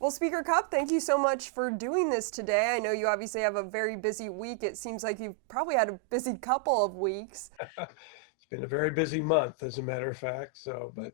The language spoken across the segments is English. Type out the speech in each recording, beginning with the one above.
Well, Speaker Cupp, thank you so much for doing this today. I know you obviously have a very busy week. It seems like you've probably had a busy couple of weeks. It's been a very busy month, as a matter of fact. But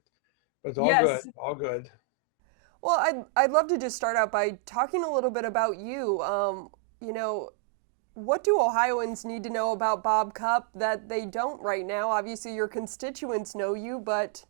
it's all good, Yes. all good. Well, I'd love to just start out by talking a little bit about you. You know, what do Ohioans need to know about Bob Cupp that they don't right now? Obviously, your constituents know you, but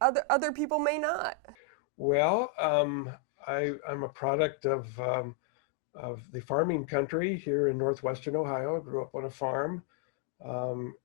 other people may not. Well, I'm a product of the farming country here in northwestern Ohio. I grew up on a farm,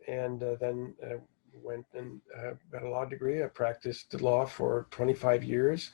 and then went and got a law degree. I practiced law for 25 years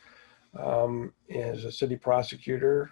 as a city prosecutor,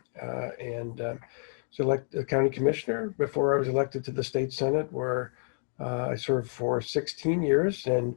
and was elected a county commissioner before I was elected to the state senate, where I served for 16 years. And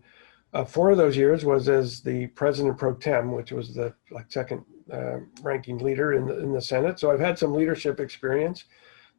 4 of those years was as the president pro tem, which was the second ranking leader in the Senate. So I've had some leadership experience.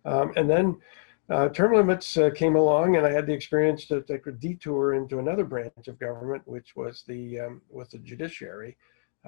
And then term limits came along, and I had the experience to take a detour into another branch of government, which was with the judiciary.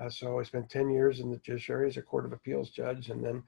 So I spent 10 years in the judiciary as a Court of Appeals judge, and then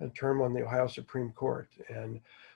a term on the Ohio Supreme Court.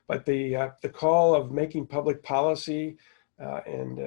But the call of making public policy and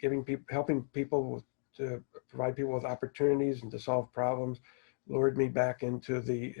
giving people, helping people to provide people with opportunities and to solve problems, lured me back into the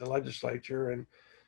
legislature. And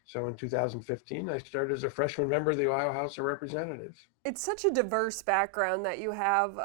so in 2015, I started as a freshman member of the Ohio House of Representatives. It's such a diverse background that you have.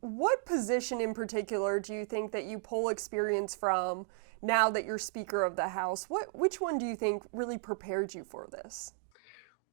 What position in particular do you think that you pull experience from now that you're Speaker of the House? Which one do you think really prepared you for this?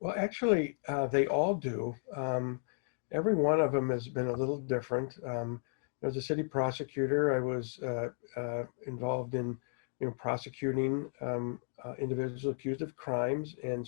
Well, actually, they all do. Every one of them has been a little different. As a city prosecutor, I was involved in, prosecuting individuals accused of crimes, and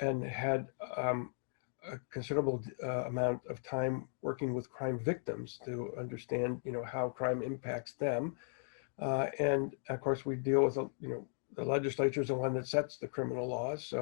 and had a considerable amount of time working with crime victims to understand, how crime impacts them. And of course, we deal with, the legislature is the one that sets the criminal laws.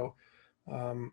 Um,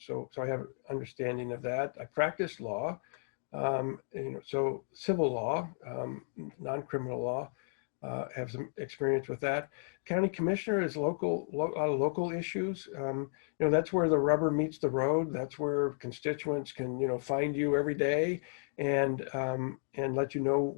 so I have understanding of that. I practiced law, so civil law, non-criminal law, have some experience with that. County commissioner is a lot of local issues. That's where the rubber meets the road. That's where constituents can, find you every day and let you know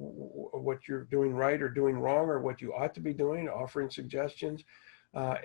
what you're doing right or doing wrong, or what you ought to be doing, offering suggestions.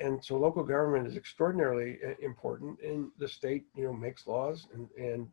And so local government is extraordinarily important. And the state, makes laws and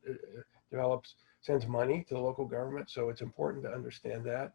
sends money to the local government. So it's important to understand that.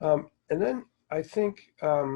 And then I think uh,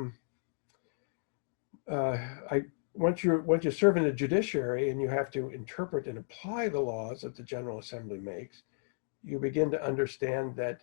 I once you serve in the judiciary and you have to interpret and apply the laws that the General Assembly makes, you begin to understand that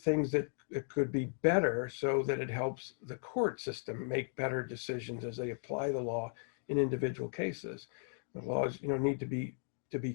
things that it could be better, so that it helps the court system make better decisions as they apply the law in individual cases. The laws, need to be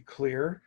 clear,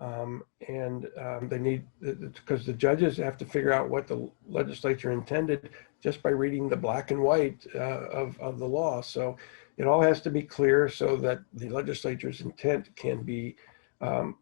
and they need, because the judges have to figure out what the legislature intended just by reading the black and white of the law. So it all has to be clear so that the legislature's intent can be um,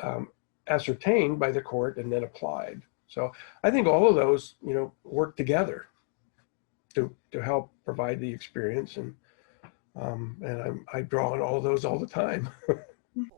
um, ascertained by the court and then applied. So I think all of those, work together to help provide the experience, and I draw on all those all the time.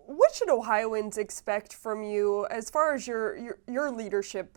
What should Ohioans expect from you as far as your leadership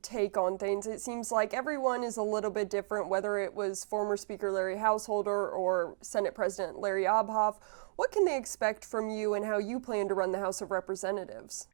take on things? It seems like everyone is a little bit different, whether it was former Speaker Larry Householder or Senate President Larry Obhoff. What can they expect from you and how you plan to run the House of Representatives?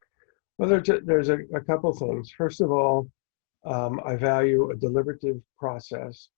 Well, there's a couple things. First of all, I value a deliberative process,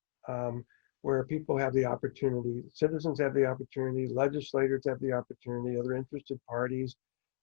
where people have the opportunity, citizens have the opportunity, legislators have the opportunity, other interested parties,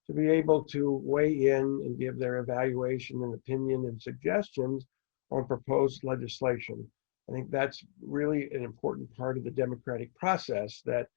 to be able to weigh in and give their evaluation and opinion and suggestions on proposed legislation. I think that's really an important part of the democratic process, that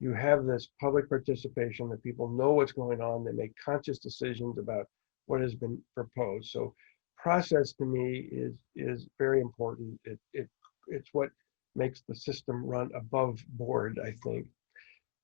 you have this public participation, that people know what's going on, they make conscious decisions about what has been proposed. So process to me is very important. It's what makes the system run above board, I think.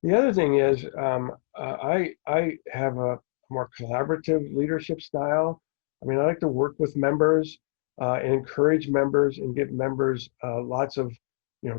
The other thing is, I have a more collaborative leadership style. I mean, I like to work with members. and encourage members and give members lots of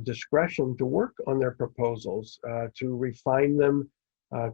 discretion to work on their proposals, to refine them, on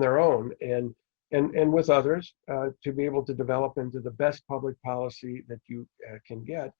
their own, and with others, to be able to develop into the best public policy that you can get.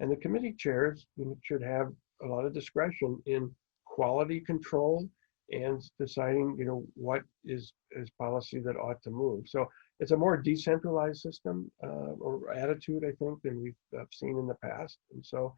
And the committee chairs should have a lot of discretion in quality control and deciding, what is policy that ought to move. So it's a more decentralized system or attitude, I think, than we've seen in the past. And so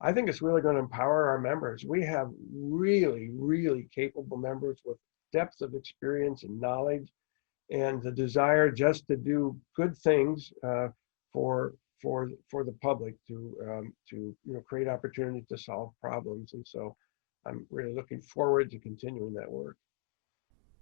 I think it's really going to empower our members. We have really, really capable members with depth of experience and knowledge, and the desire just to do good things for the public, to create opportunities to solve problems. And so I'm really looking forward to continuing that work.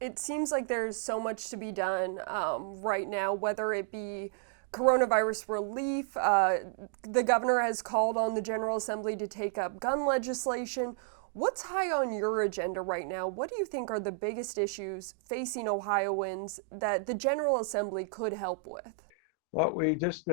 It seems like there's so much to be done right now, whether it be coronavirus relief. The governor has called on the General Assembly to take up gun legislation. What's high on your agenda right now? What do you think are the biggest issues facing Ohioans that the General Assembly could help with? Well, we just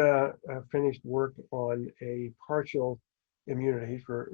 finished work on a partial immunity for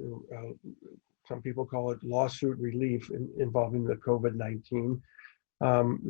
some people call it lawsuit relief involving the COVID-19.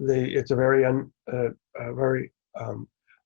It's a very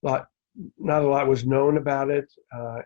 lot, not a lot was known about it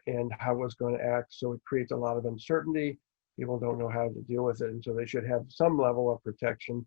and how it was going to act. So it creates a lot of uncertainty. People don't know how to deal with it, and so they should have some level of protection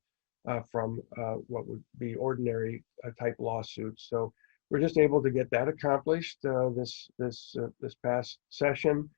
from what would be ordinary type lawsuits. So we're just able to get that accomplished this past session,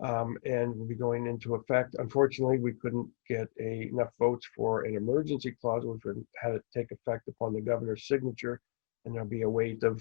and will be going into effect. Unfortunately, we couldn't get enough votes for an emergency clause, which would had to take effect upon the governor's signature, and there'll be a wait of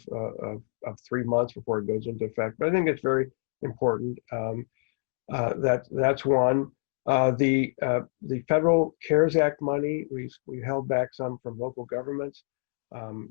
3 months before it goes into effect. But I think it's very important. That's one. The federal CARES Act money, we held back some from local governments.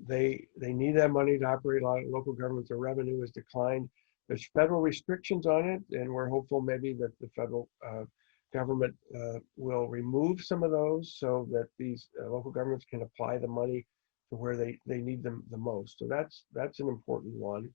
They need that money to operate. A lot of local governments, their revenue has declined. There's federal restrictions on it, and we're hopeful maybe that the federal government will remove some of those so that these local governments can apply the money to where they need them the most. So that's an important one.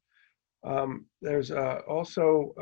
There's also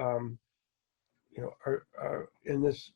in this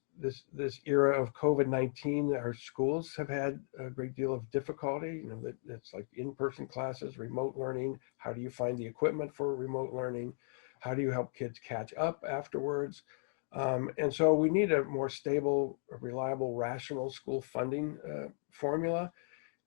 era of COVID-19, our schools have had a great deal of difficulty. That it's like in-person classes, remote learning. How do you find the equipment for remote learning? How do you help kids catch up afterwards? And so we need a more stable, reliable, rational school funding formula.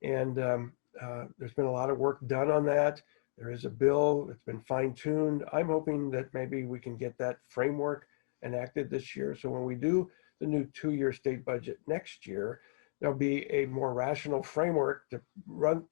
And there's been a lot of work done on that. There is a bill that's been fine-tuned. I'm hoping that maybe we can get that framework enacted this year. So when we do the new 2-year state budget next year, there'll be a more rational framework to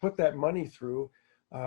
put that money through,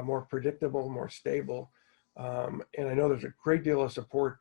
more predictable, more stable. And I know there's a great deal of support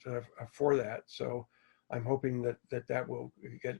for that. So I'm hoping that will get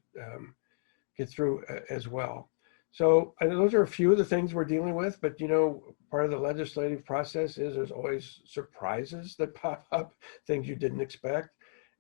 through as well. So those are a few of the things we're dealing with, but part of the legislative process is there's always surprises that pop up, things you didn't expect,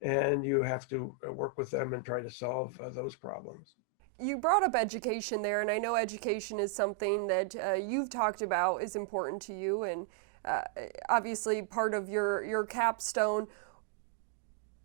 and you have to work with them and try to solve those problems. You brought up education there, and I know education is something that you've talked about is important to you, and obviously part of your capstone.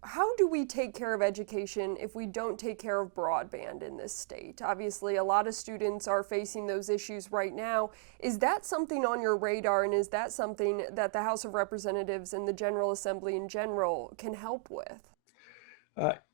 How do we take care of education if we don't take care of broadband in this state? Obviously, a lot of students are facing those issues right now. Is that something on your radar, and is that something that the House of Representatives and the General Assembly in general can help with?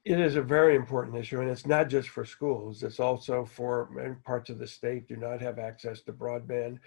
It is a very important issue, and it's not just for schools. It's also for many parts of the state do not have access to broadband.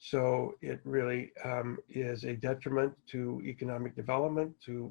So it really is a detriment to economic development, to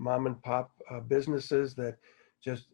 mom and pop businesses that just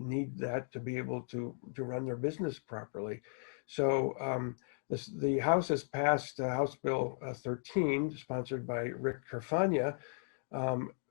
need that to be able to run their business properly. So the House has passed House Bill 13, sponsored by Rick Carfagna,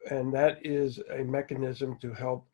and that is a mechanism to help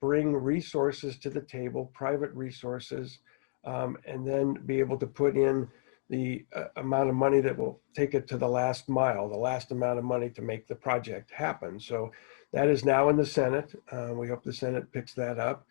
bring resources to the table, private resources, and then be able to put in the amount of money that will take it to the last mile, the last amount of money to make the project happen. So that is now in the Senate. We hope the Senate picks that up.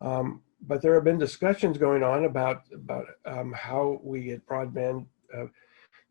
But there have been discussions going on about how we get broadband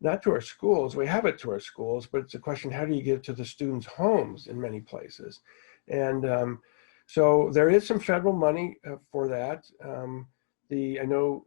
not to our schools. We have it to our schools, but it's a question, how do you get it to the students' homes in many places? And so there is some federal money for that. I know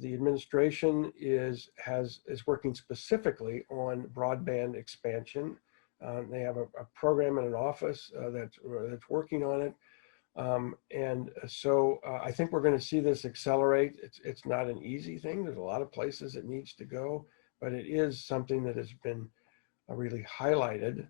the administration is working specifically on broadband expansion. They have a program in an office that's working on it. And so I think we're going to see this accelerate. It's not an easy thing. There's a lot of places it needs to go, but it is something that has been really highlighted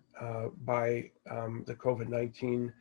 by the COVID-19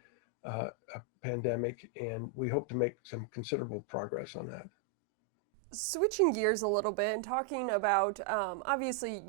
pandemic, and we hope to make some considerable progress on that. Switching gears a little bit and talking about, obviously,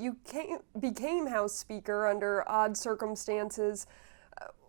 became House Speaker under odd circumstances.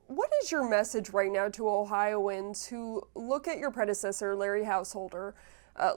What is your message right now to Ohioans who look at your predecessor, Larry Householder,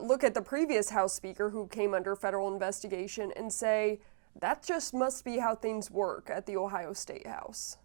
look at the previous House Speaker who came under federal investigation and say, that just must be how things work at the Ohio State House?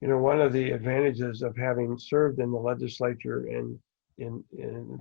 You know, one of the advantages of having served in the legislature and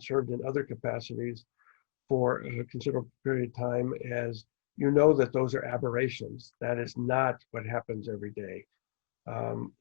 served in other capacities for a considerable period of time, as you know, that those are aberrations. That is not what happens every day.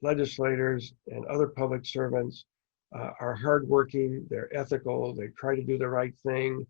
Legislators and other public servants are hardworking, they're ethical, they try to do the right thing.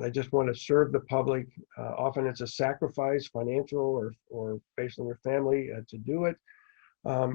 They just want to serve the public. Often it's a sacrifice, financial or based on their family, to do it.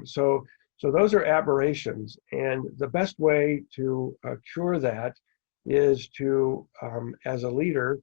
So those are aberrations, and the best way to cure that is to, as a leader,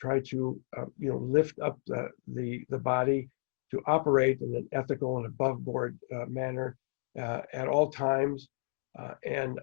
try to lift up the body to operate in an ethical and above board manner at all times, and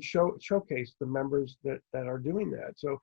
showcase the members that are doing that. So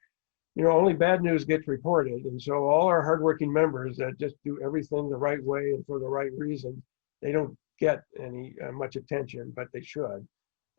only bad news gets reported. And so all our hardworking members that just do everything the right way and for the right reason, they don't get any much attention, but they should.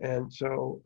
And so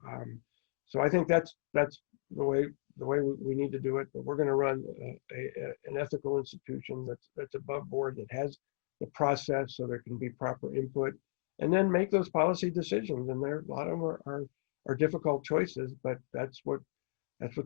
I think that's the way we need to do it. But we're going to run an ethical institution that's above board, that has the process so there can be proper input, and then make those policy decisions. And a lot of them are difficult choices, but that's what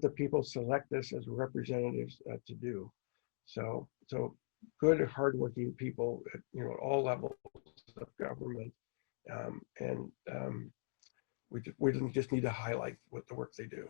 the people select us as representatives to do. So good, hardworking people at all levels of government, and we just need to highlight what the work they do.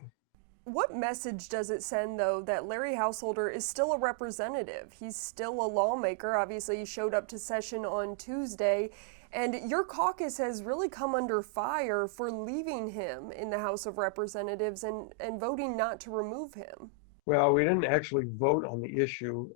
What message does it send, though, that Larry Householder is still a representative? He's still a lawmaker. Obviously, he showed up to session on Tuesday, and your caucus has really come under fire for leaving him in the House of Representatives and voting not to remove him. Well, we didn't actually vote on the issue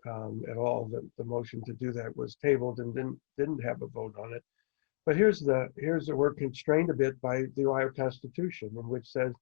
at all. The motion to do that was tabled and didn't have a vote on it. But we're constrained a bit by the Ohio Constitution, in which says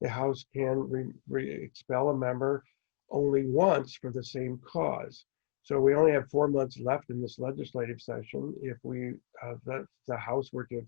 the House can expel a member only once for the same cause. So we only have 4 months left in this legislative session. If the House were to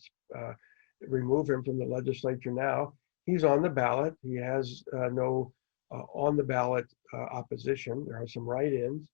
remove him from the legislature now, he's on the ballot. He has no on the ballot opposition. There are some write-ins.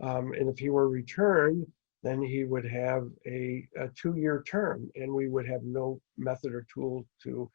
And if he were returned, then he would have a 2-year term, and we would have no method or tool to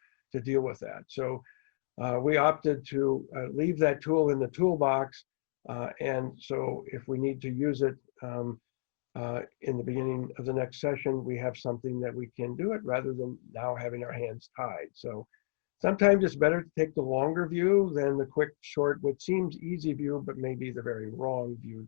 deal with that. So we opted to leave that tool in the toolbox. And so if we need to use it in the beginning of the next session, we have something that we can do it, rather than now having our hands tied. So sometimes it's better to take the longer view than the quick, short, what seems easy view, but maybe the very wrong view,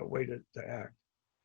way to act.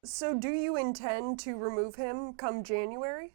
So do you intend to remove him come January?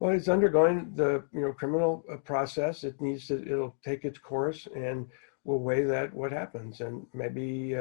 Well, it's undergoing the criminal process. It'll take its course, and we'll weigh what happens, and maybe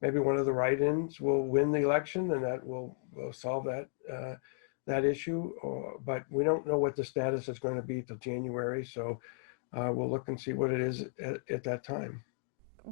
one of the write-ins will win the election, and that will solve that issue. But we don't know what the status is going to be till January, so we'll look and see what it is at that time.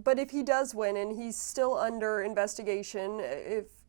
But if he does win and he's still under investigation,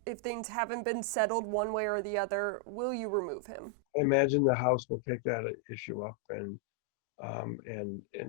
if things haven't been settled one way or the other, will you remove him? I imagine the House will take that issue up and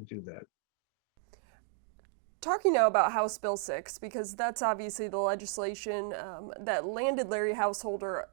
do that. Talking now about House Bill 6, because that's obviously the legislation that landed Larry Householder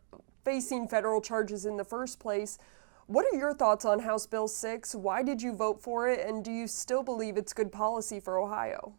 facing federal charges in the first place. What are your thoughts on House Bill 6? Why did you vote for it, and do you still believe it's good policy for Ohio?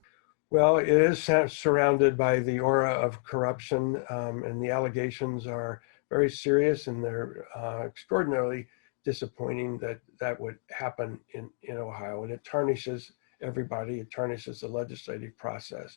Well, it is surrounded by the aura of corruption, and the allegations are very serious, and they're extraordinarily disappointing that that would happen in Ohio. And it tarnishes everybody, it tarnishes the legislative process.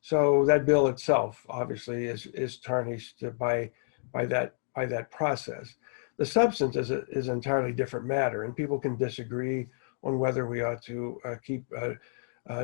So that bill itself obviously is tarnished by that process. The substance is an entirely different matter, and people can disagree on whether we ought to keep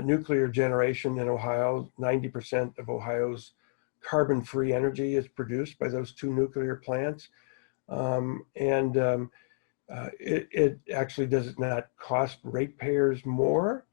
nuclear generation in Ohio. 90% of Ohio's carbon-free energy is produced by those two nuclear plants, and it actually does not cost ratepayers more,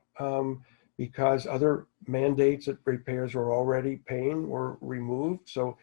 because other mandates that ratepayers were already paying were removed. So,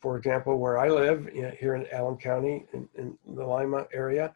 for example, where I live here in Allen County, in the Lima area,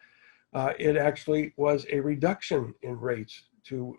it actually was a reduction in rates to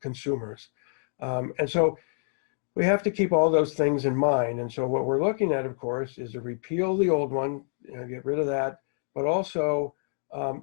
consumers. And so we have to keep all those things in mind. And so what we're looking at, of course, is to repeal the old one, get rid of that, but also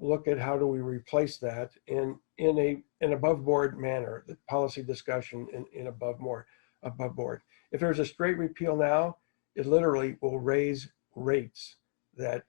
look at how do we replace that in an above board manner, the policy discussion in above board. If there's a straight repeal now, it literally will raise rates that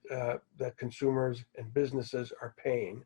consumers and businesses are paying.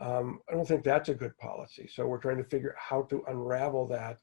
I don't think that's a good policy. So we're trying to figure out how to unravel that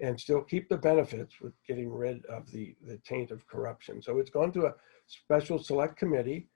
and still keep the benefits with getting rid of the taint of corruption. So it's gone to a special select committee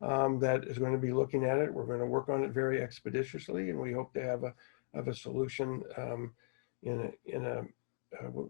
that is going to be looking at it. We're going to work on it very expeditiously, and we hope to have a solution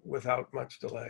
without much delay.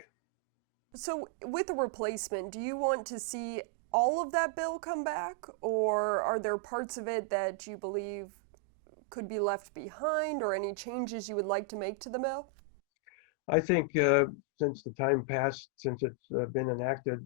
So, with the replacement, do you want to see all of that bill come back, or are there parts of it that you believe could be left behind, or any changes you would like to make to the bill? I think since the time passed, since it's been enacted,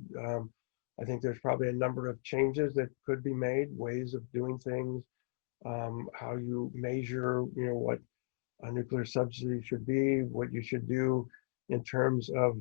I think there's probably a number of changes that could be made, ways of doing things, how you measure, what a nuclear subsidy should be, what you should do in terms of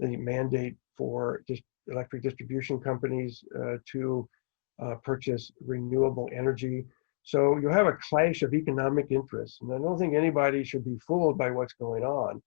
the mandate for just electric distribution companies to purchase renewable energy. So you have a clash of economic interests, and I don't think anybody should be fooled by what's going on.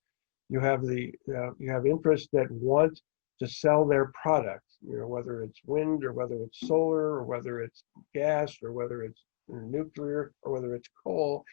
You have interests that want to sell their product, whether it's wind or whether it's solar or whether it's gas or whether it's nuclear or whether it's coal.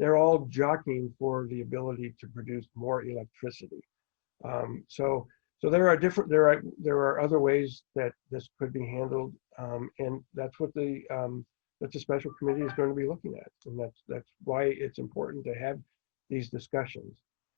They're all jockeying for the ability to produce more electricity. So there are other ways that this could be handled, and that's what the special committee is going to be looking at, and that's why it's important to have these discussions.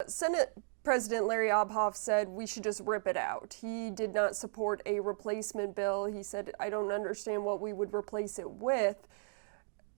Senate President Larry Obhoff said we should just rip it out. He did not support a replacement bill. He said, I don't understand what we would replace it with.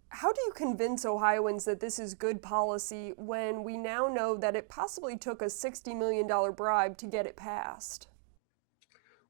How do you convince Ohioans that this is good policy when we now know that it possibly took a $60 million bribe to get it passed?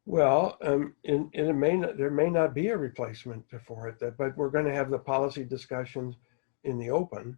Well, there may not be a replacement for it, but we're going to have the policy discussions in the open,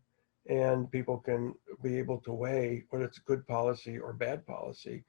and people can be able to weigh whether it's good policy or bad policy.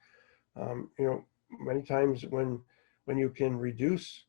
Many times when you can reduce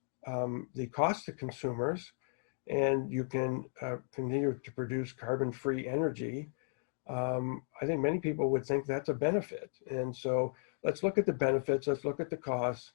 the cost to consumers, and you can continue to produce carbon-free energy, I think many people would think that's a benefit. And so let's look at the benefits, let's look at the costs,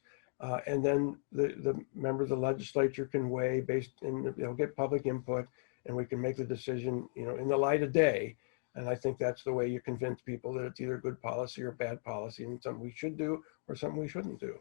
and then the member of the legislature can weigh based and get public input, and we can make the decision, in the light of day. And I think that's the way you convince people that it's either good policy or bad policy, and something we should do or something we shouldn't do.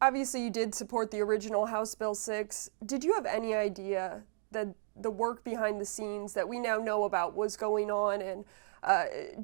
Obviously, you did support the original House Bill 6. Did you have any idea that the work behind the scenes that we now know about was going on? And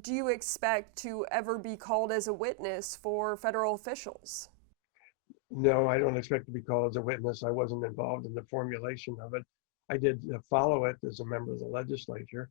do you expect to ever be called as a witness for federal officials? No, I don't expect to be called as a witness. I wasn't involved in the formulation of it. I did follow it as a member of the legislature.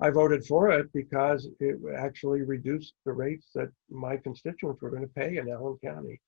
I voted for it because it actually reduced the rates that my constituents were going to pay in Allen County.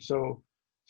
So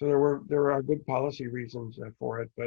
there are good policy reasons for it, but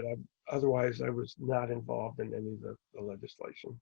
otherwise I was not involved in any of the legislation.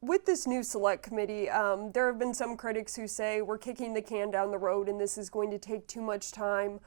With this new select committee, there have been some critics who say we're kicking the can down the road and this is going to take too much time.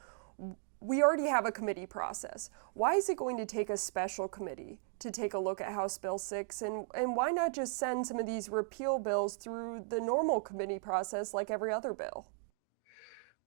we already have a committee process. Why is it going to take a special committee to take a look at House Bill 6? And why not just send some of these repeal bills through the normal committee process like every other bill?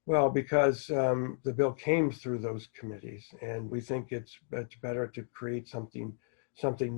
Well, because the bill came through those committees, and we think it's better to create something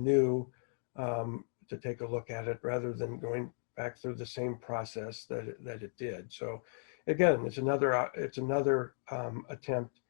new, to take a look at it rather than going back through the same process that it did. So, again, it's another attempt,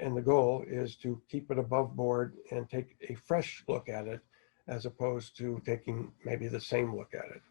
and the goal is to keep it above board and take a fresh look at it, as opposed to taking maybe the same look at it.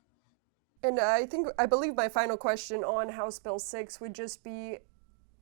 And I believe my final question on House Bill 6 would just be,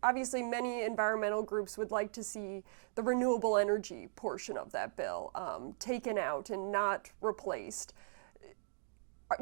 obviously many environmental groups would like to see the renewable energy portion of that bill taken out and not replaced.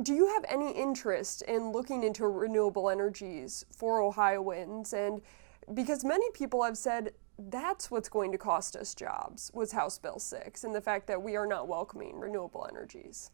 Do you have any interest in looking into renewable energies for Ohioans? And because many people have said that's what's going to cost us jobs was House Bill 6 and the fact that we are not welcoming renewable energies.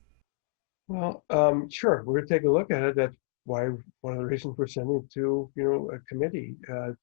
Well, sure, we're going to take a look at it. That's why one of the reasons we're sending it to, a committee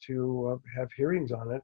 to have hearings on it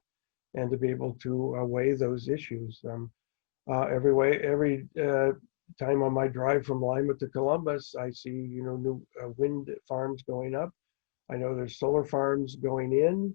and to be able to weigh those issues. Every time on my drive from Lima to Columbus, I see, new wind farms going up. I know there's solar farms going in.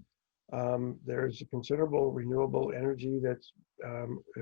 There's a considerable renewable energy that's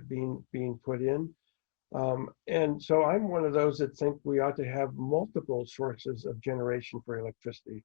being put in. And so I'm one of those that think we ought to have multiple sources of generation for electricity.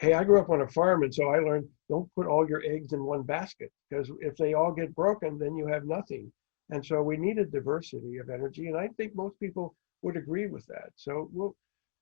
Hey, I grew up on a farm, and so I learned don't put all your eggs in one basket, because if they all get broken, then you have nothing. And so we need a diversity of energy, and I think most people would agree with that. So we'll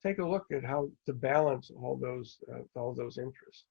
take a look at how to balance all those interests.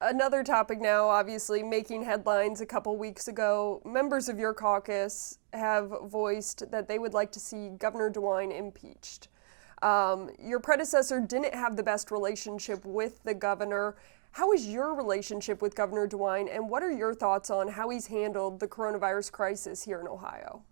Another topic now, obviously making headlines a couple weeks ago, members of your caucus have voiced that they would like to see Governor Dewine impeached. Your predecessor didn't have the best relationship with the governor. How is your relationship with Governor Dewine, and what are your thoughts on how he's handled the coronavirus crisis here in Ohio?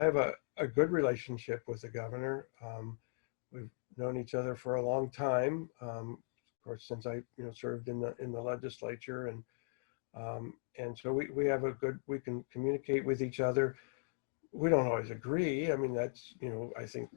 I have a good relationship with the governor. We've known each other for a long time. Of course, since I served in the legislature, and so we have we can communicate with each other. We don't always agree. I mean, that's I think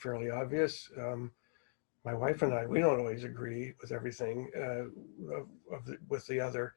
fairly obvious. My wife and I, we don't always agree with everything with the other,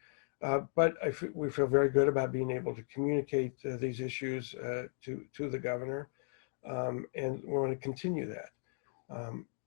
but we feel very good about being able to communicate these issues to the governor, and we want to continue that.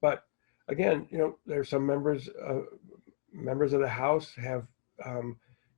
But again, there's some members of the House have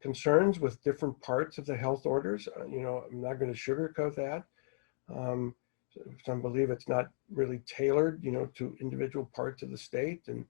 concerns with different parts of the health orders. I'm not going to sugarcoat that. Um, some believe it's not really tailored, to individual parts of the state, and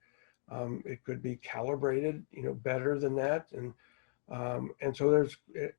it could be calibrated, better than that. And so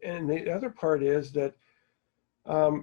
and the other part is that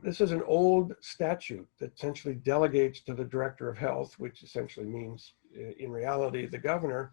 this is an old statute that essentially delegates to the director of health, which essentially means, in reality, the governor,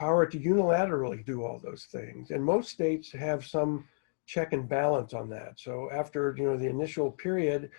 power to unilaterally do all those things. And most states have some check and balance on that. So after the initial period,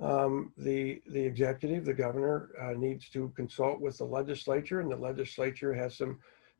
the executive, the governor, needs to consult with the legislature, and the legislature has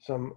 some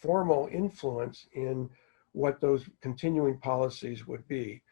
formal influence in what those continuing policies would be.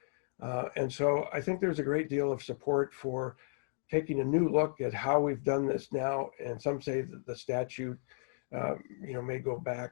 And so I think there's a great deal of support for taking a new look at how we've done this now. And some say that the statute, may go back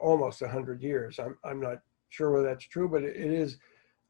almost 100 years. I'm not sure whether that's true, but it is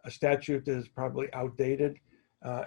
a statute that is probably outdated.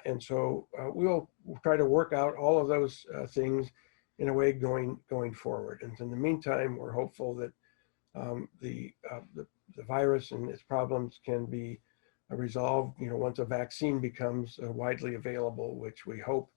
And so we'll try to work out all of those things in a way going forward. And in the meantime, we're hopeful that the virus and its problems can be resolved, once a vaccine becomes widely available, which we hope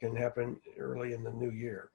can happen early in the new year.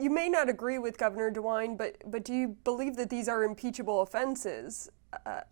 You may not agree with Governor DeWine, but do you believe that these are impeachable offenses?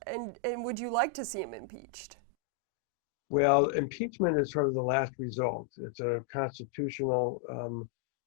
And would you like to see him impeached? Well, impeachment is sort of the last result. It's a constitutional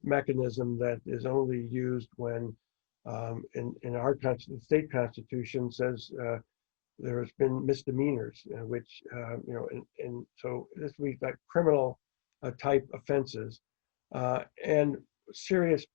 mechanism that is only used when, in our state constitution, says there has been misdemeanors, which and so this would be like criminal type offenses, and serious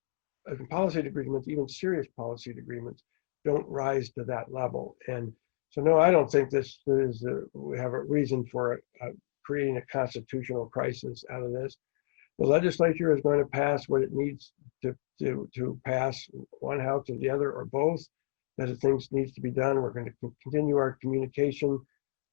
policy agreements, even serious policy agreements, don't rise to that level. And So no, I don't think this is we have a reason for creating a constitutional crisis out of this. The legislature is going to pass what it needs to pass, one house or the other or both. That if things needs to be done, we're going to continue our communication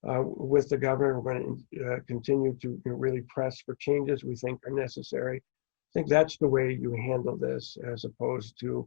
with the governor. We're going to continue to really press for changes we think are necessary. I think that's the way you handle this, as opposed to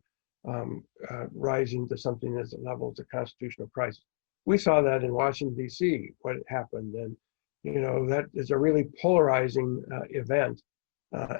rising to something that's a level of the constitutional crisis. We saw that in Washington, D.C., what happened. And, that is a really polarizing event.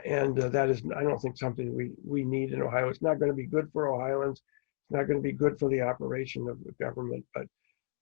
And that is, I don't think, something we need in Ohio. It's not going to be good for Ohioans. It's not going to be good for the operation of the government. But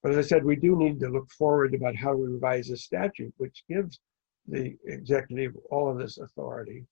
as I said, we do need to look forward about how we revise this statute, which gives the executive all of this authority.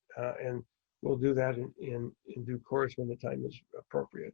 And we'll do that in due course when the time is appropriate.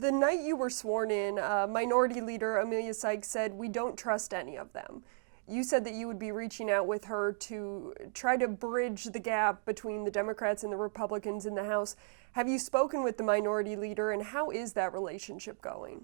The night you were sworn in, Minority Leader Amelia Sykes said, "We don't trust any of them." You said that you would be reaching out with her to try to bridge the gap between the Democrats and the Republicans in the House. Have you spoken with the Minority Leader, and how is that relationship going?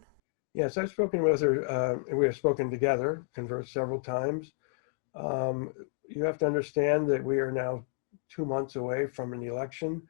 Yes, I've spoken with her, and we have spoken together, conversed several times. You have to understand that we are now 2 months away from an election,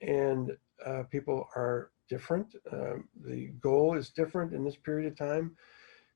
and people are different. The goal is different in this period of time.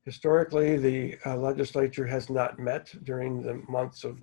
Historically, the legislature has not met during the months of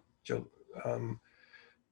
um,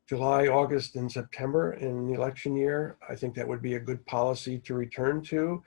July, August, and September in the election year. I think that would be a good policy to return to.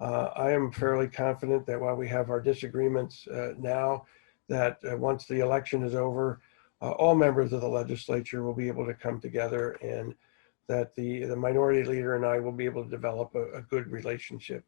I am fairly confident that while we have our disagreements now, that once the election is over, all members of the legislature will be able to come together, and that the minority leader and I will be able to develop a good relationship.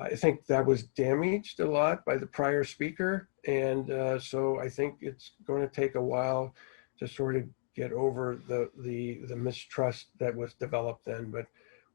I think that was damaged a lot by the prior speaker, and so I think it's going to take a while to sort of get over the mistrust that was developed then. But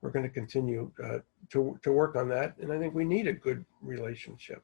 we're going to continue to work on that, and I think we need a good relationship,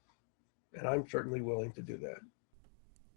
and I'm certainly willing to do that.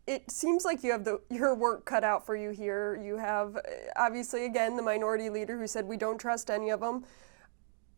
It seems like you have your work cut out for you here. You have, obviously, again, the Minority Leader who said we don't trust any of them.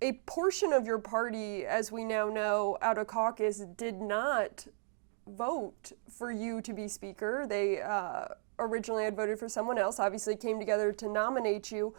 A portion of your party, as we now know, out of caucus, did not vote for you to be Speaker. They originally had voted for someone else, obviously came together to nominate you.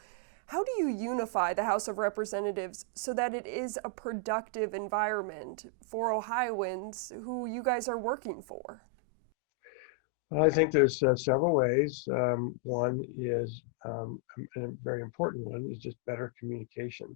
How do you unify the House of Representatives so that it is a productive environment for Ohioans who you guys are working for? Well, I think there's several ways. One is, and a very important one, is just better communication.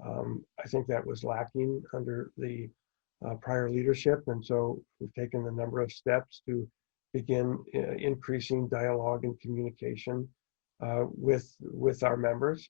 I think that was lacking under the prior leadership, and so we've taken a number of steps to begin increasing dialogue and communication with our members.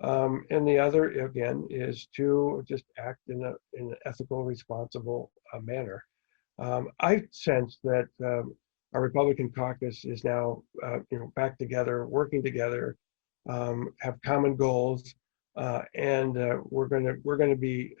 And the other, again, is to just act in an ethical, responsible manner. I sense that our Republican caucus is now, back together, working together, have common goals, and we're going to be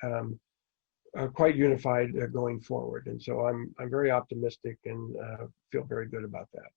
quite unified going forward. And so I'm very optimistic and feel very good about that.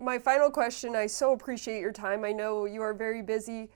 My final question, I so appreciate your time. I know you are very busy.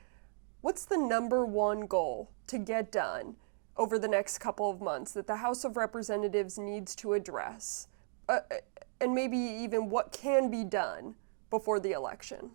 What's the number one goal to get done over the next couple of months that the House of Representatives needs to address? And maybe even what can be done before the election?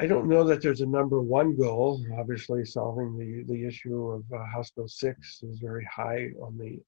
I don't know that there's a number one goal. Obviously, solving the issue of House Bill 6 is very high on the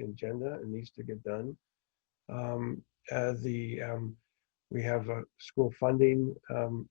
agenda and needs to get done. Um, the We have a school funding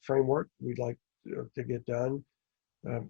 framework we'd like to get done.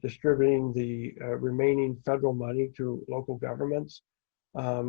Distributing the remaining federal money to local governments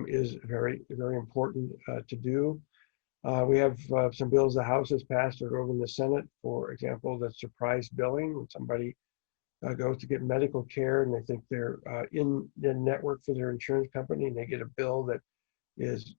is very, very important to do. We have some bills the House has passed that are over in the Senate. For example, the surprise billing, when somebody goes to get medical care and they think they're in the network for their insurance company, and they get a bill that is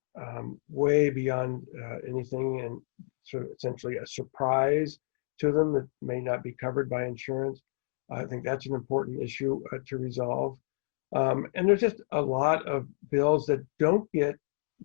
way beyond anything, and sort of essentially a surprise to them that may not be covered by insurance. I think that's an important issue to resolve. And there's just a lot of bills that don't get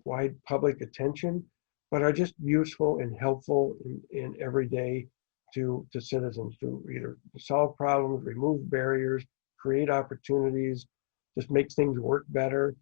wide public attention, but are just useful and helpful in every day to citizens, to either solve problems, remove barriers, create opportunities, just make things work better.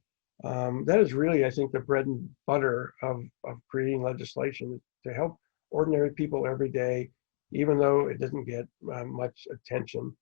That is really, I think, the bread and butter of creating legislation to help ordinary people every day, even though it doesn't get much attention.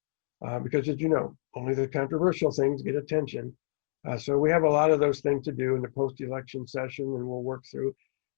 Because, as you know, only the controversial things get attention. So we have a lot of those things to do in the post-election session, and we'll work through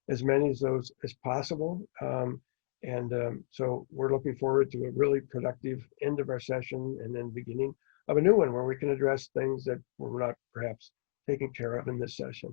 as many of those as possible. So we're looking forward to a really productive end of our session and then beginning of a new one where we can address things that were not perhaps taken care of in this session.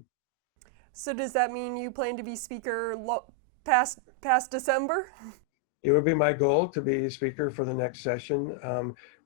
So does that mean you plan to be speaker past December? It would be my goal to be speaker for the next session.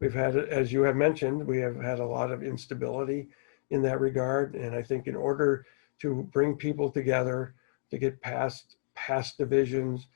We've had, as you have mentioned, we have had a lot of instability in that regard. And I think in order to bring people together to get past divisions,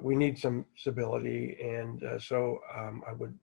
we need some stability. And so I would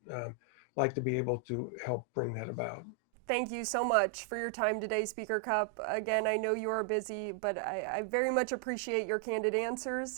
like to be able to help bring that about. Thank you so much for your time today, Speaker Cupp. Again, I know you are busy, but I very much appreciate your candid answers.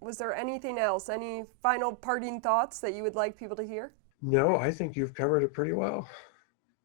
Was there anything else, any final parting thoughts that you would like people to hear? No, I think you've covered it pretty well.